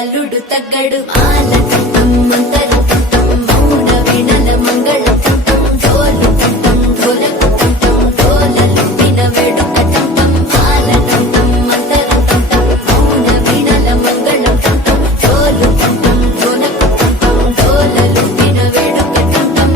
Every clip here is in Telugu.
అల్లుడు తగ్గడు ఆలకంఠం మంతరకంఠం మౌన వీణల మంగళ కంఠం డోలు కంఠం ఢోలకు కంఠం డోలలు విన వేడుక కంఠం ఆలకంఠం మంతరకంఠం మౌన వీణల మంగళ కంఠం డోలు కంఠం ఢోలకు కంఠం డోలలు విన వేడుక కంఠం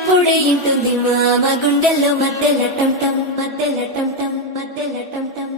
పొడి ఇంటుంది మామ గుండెల్లో మధ్యల టంటం మధ్యల టంటం మధ్యల టంటం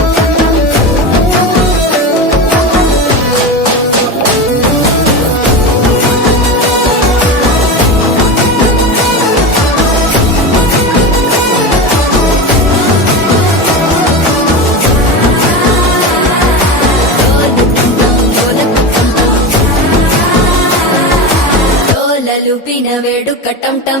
లుపిన వేడుక టంటం